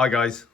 Hi guys.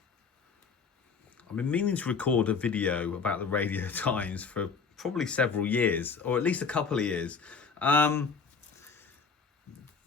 I've been meaning to record a video about the Radio Times for probably several years, or at least a couple of years.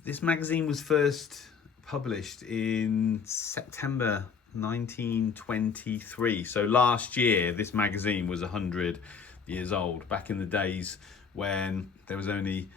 This magazine was first published in September 1923. So last year, this magazine was 100 years old, back in the days when there was only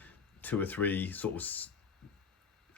two or three sort of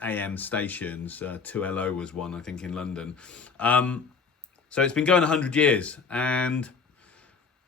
AM stations. 2LO was one, I think, in London. So it's been going 100 years, and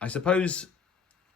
I suppose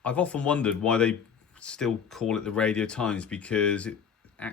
I've often wondered why they still call it the Radio Times, because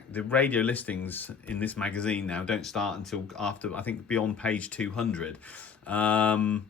the radio listings in this magazine now don't start until after, I think, beyond page 200. And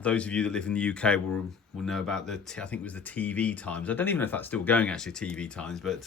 those of you that live in the UK will know about I think it was the TV Times. I don't even know if that's still going, actually, TV Times, but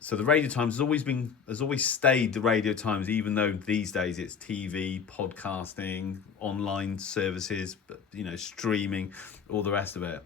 so the Radio Times has always stayed the Radio Times, even though these days it's TV, podcasting, online services, streaming, all the rest of it.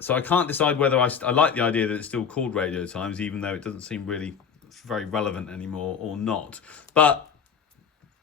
So I can't decide whether I like the idea that it's still called Radio Times, even though it doesn't seem really very relevant anymore, or not. But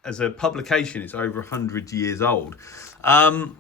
as a publication, it's over 100 years old. And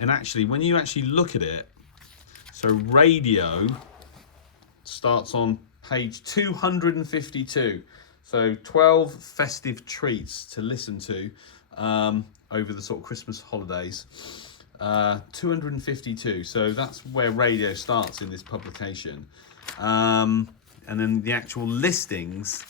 actually, when you actually look at it, so radio starts on page 252. So 12 festive treats to listen to over the sort of Christmas holidays. 252. So that's where radio starts in this publication. And then the actual listings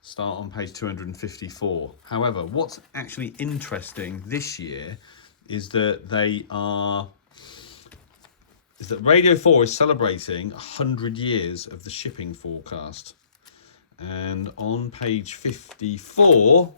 start on page 254. However, what's actually interesting this year is that Radio 4 is celebrating 100 years of the shipping forecast. And on page 54,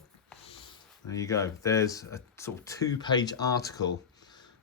there you go, there's a sort of 2-page article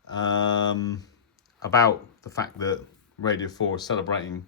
about the fact that Radio 4 is celebrating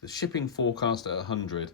the shipping forecast at 100,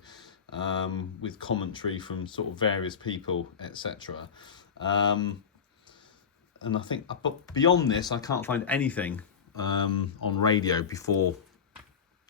with commentary from sort of various people, etc. And I think, but beyond this, I can't find anything on radio before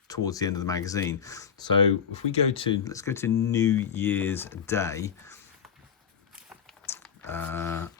towards the end of the magazine. So if we let's go to New Year's Day. Here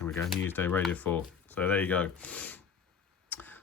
we go, New Year's Day, Radio 4. So there you go.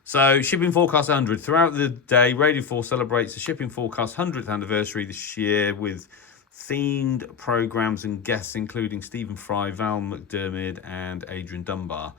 So shipping forecast 100. Throughout the day, Radio 4 celebrates the shipping forecast 100th anniversary this year with themed programs and guests, including Stephen Fry, Val McDermid, and Adrian Dunbar.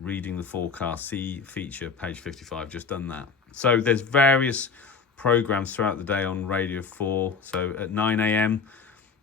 Reading the forecast, see feature, page 55, just done that. So there's various programs throughout the day on Radio 4. So at 9 a.m,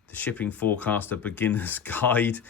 the shipping forecaster beginner's guide.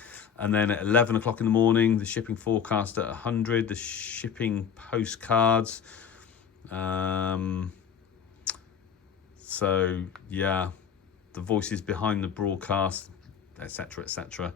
And then at 11 o'clock in the morning, the shipping forecast at 100, the shipping postcards. So yeah, the voices behind the broadcast, etc., etc.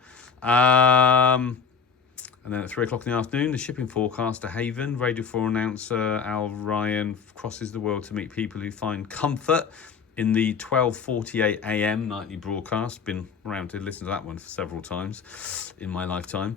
And then at 3 o'clock in the afternoon, the shipping forecast at Haven. Radio 4 announcer Al Ryan crosses the world to meet people who find comfort in the 12:48 a.m. nightly broadcast. Been around to listen to that one for several times in my lifetime.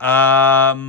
My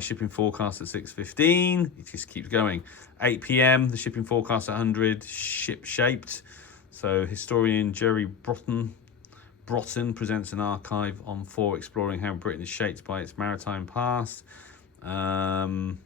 shipping forecast at 6:15. It just keeps going. 8 p.m, the shipping forecast at 100. Ship-shaped. So historian Jerry Broughton presents an archive on 4 exploring how Britain is shaped by its maritime past. And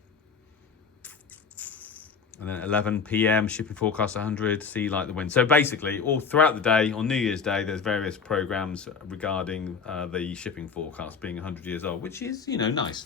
then 11 p.m, shipping forecast 100, sea like the wind. So basically, all throughout the day, on New Year's Day, there's various programs regarding the shipping forecast being 100 years old, which is, nice.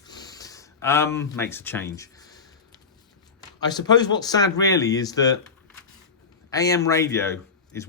Makes a change. I suppose what's sad really is that AM radio is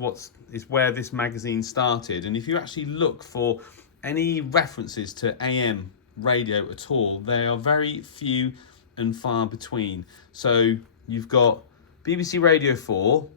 where this magazine started. And if you actually look for any references to AM radio at all, they are very few and far between. So you've got BBC Radio 4,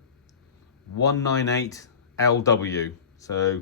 198 LW, so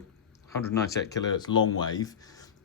198 kilohertz long wave.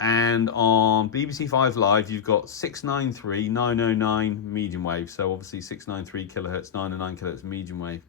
And on BBC 5 Live, you've got 693, 909 medium wave. So obviously 693 kilohertz, 909 kilohertz medium wave.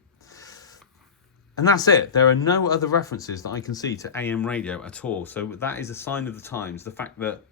And that's it. There are no other references that I can see to AM radio at all. So that is a sign of the times. The fact that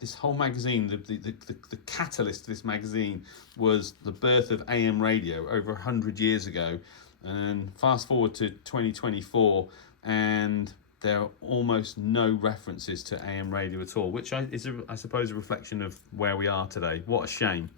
this whole magazine, the catalyst to this magazine was the birth of AM radio over 100 years ago. And fast forward to 2024, and there are almost no references to AM radio at all, which is, I suppose, a reflection of where we are today. What a shame.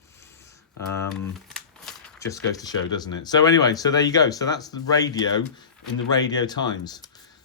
Just goes to show, doesn't it? So anyway, so there you go. So that's the radio in the Radio Times.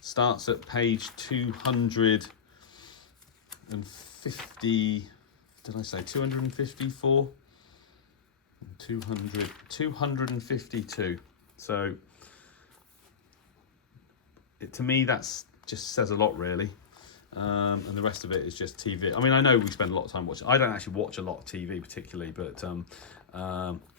Starts at page 250. Did I say 254? 252. So to me, that's just says a lot, really. And the rest of it is just TV. I mean, I know we spend a lot of time watching. I don't actually watch a lot of TV particularly, but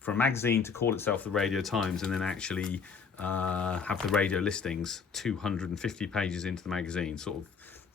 for a magazine to call itself the Radio Times and then actually have the radio listings 250 pages into the magazine sort of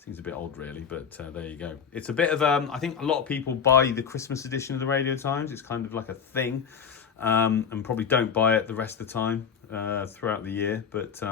seems a bit odd, really, but there you go. It's a bit of I think a lot of people buy the Christmas edition of the Radio Times. It's kind of like a thing, and probably don't buy it the rest of the time throughout the year. But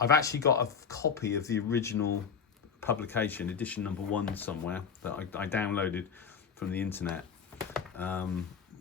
I've actually got a copy of the original publication, edition number 1, somewhere that I downloaded from the internet,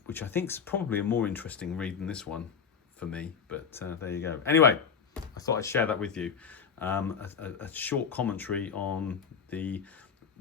which I think is probably a more interesting read than this one for me. But there you go. Anyway, I thought I'd share that with you. A short commentary on the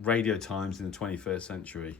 Radio Times in the 21st century.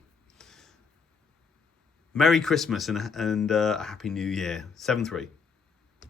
Merry Christmas and a Happy New Year. 7-3.